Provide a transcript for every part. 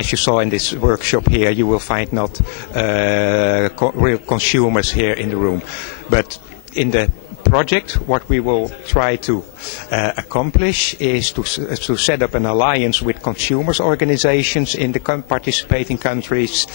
as you saw in this workshop here, you will find not real consumers here in the room. But in the project, what we will try to accomplish is to set up an alliance with consumers organizations in the participating countries.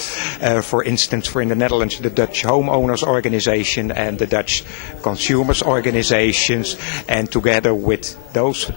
For instance, in the Netherlands, the Dutch Homeowners Organization and the Dutch Consumers Organizations. And together with those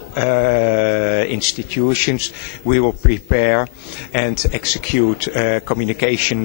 institutions, we will prepare and execute communication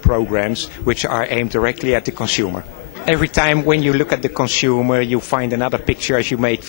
programs which are aimed directly at the consumer. Every time when you look at the consumer, you find another picture as you make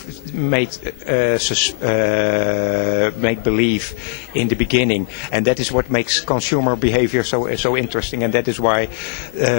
believe in the beginning, and that is what makes consumer behavior so interesting. And that is why,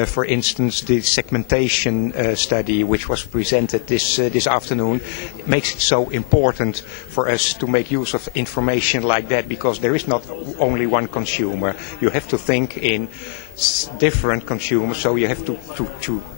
for instance, the segmentation study, which was presented this afternoon, makes it so important for us to make use of information like that, because there is not only one consumer. You have to think in different consumers, so you have to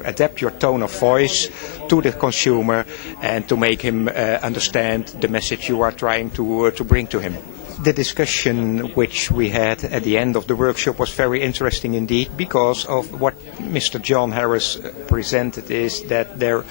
adapt your tone of voice to the consumer and to make him understand the message you are trying to bring to him. The discussion which we had at the end of the workshop was very interesting indeed, because of what Mr. John Harris presented is that there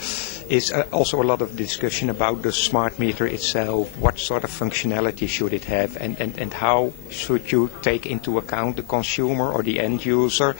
is also a lot of discussion about the smart meter itself. What sort of functionality should it have, and how should you take into account the consumer or the end user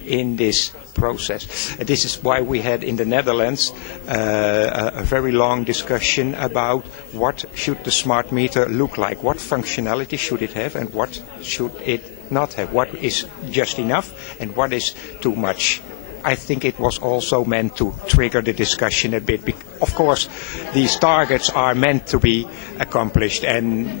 in this process. This is why we had in the Netherlands a very long discussion about what should the smart meter look like, what functionality should it have and what should it not have, what is just enough and what is too much. I think it was also meant to trigger the discussion a bit. Of course, these targets are meant to be accomplished, and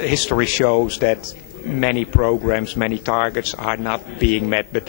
history shows that many programs, many targets are not being met. But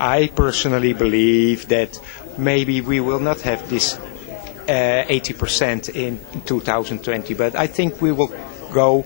I personally believe that maybe we will not have this 80% in 2020, but I think we will go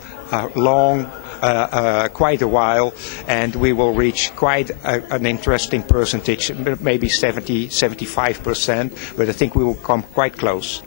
quite a while, and we will reach quite an interesting percentage, maybe 70-75%, but I think we will come quite close.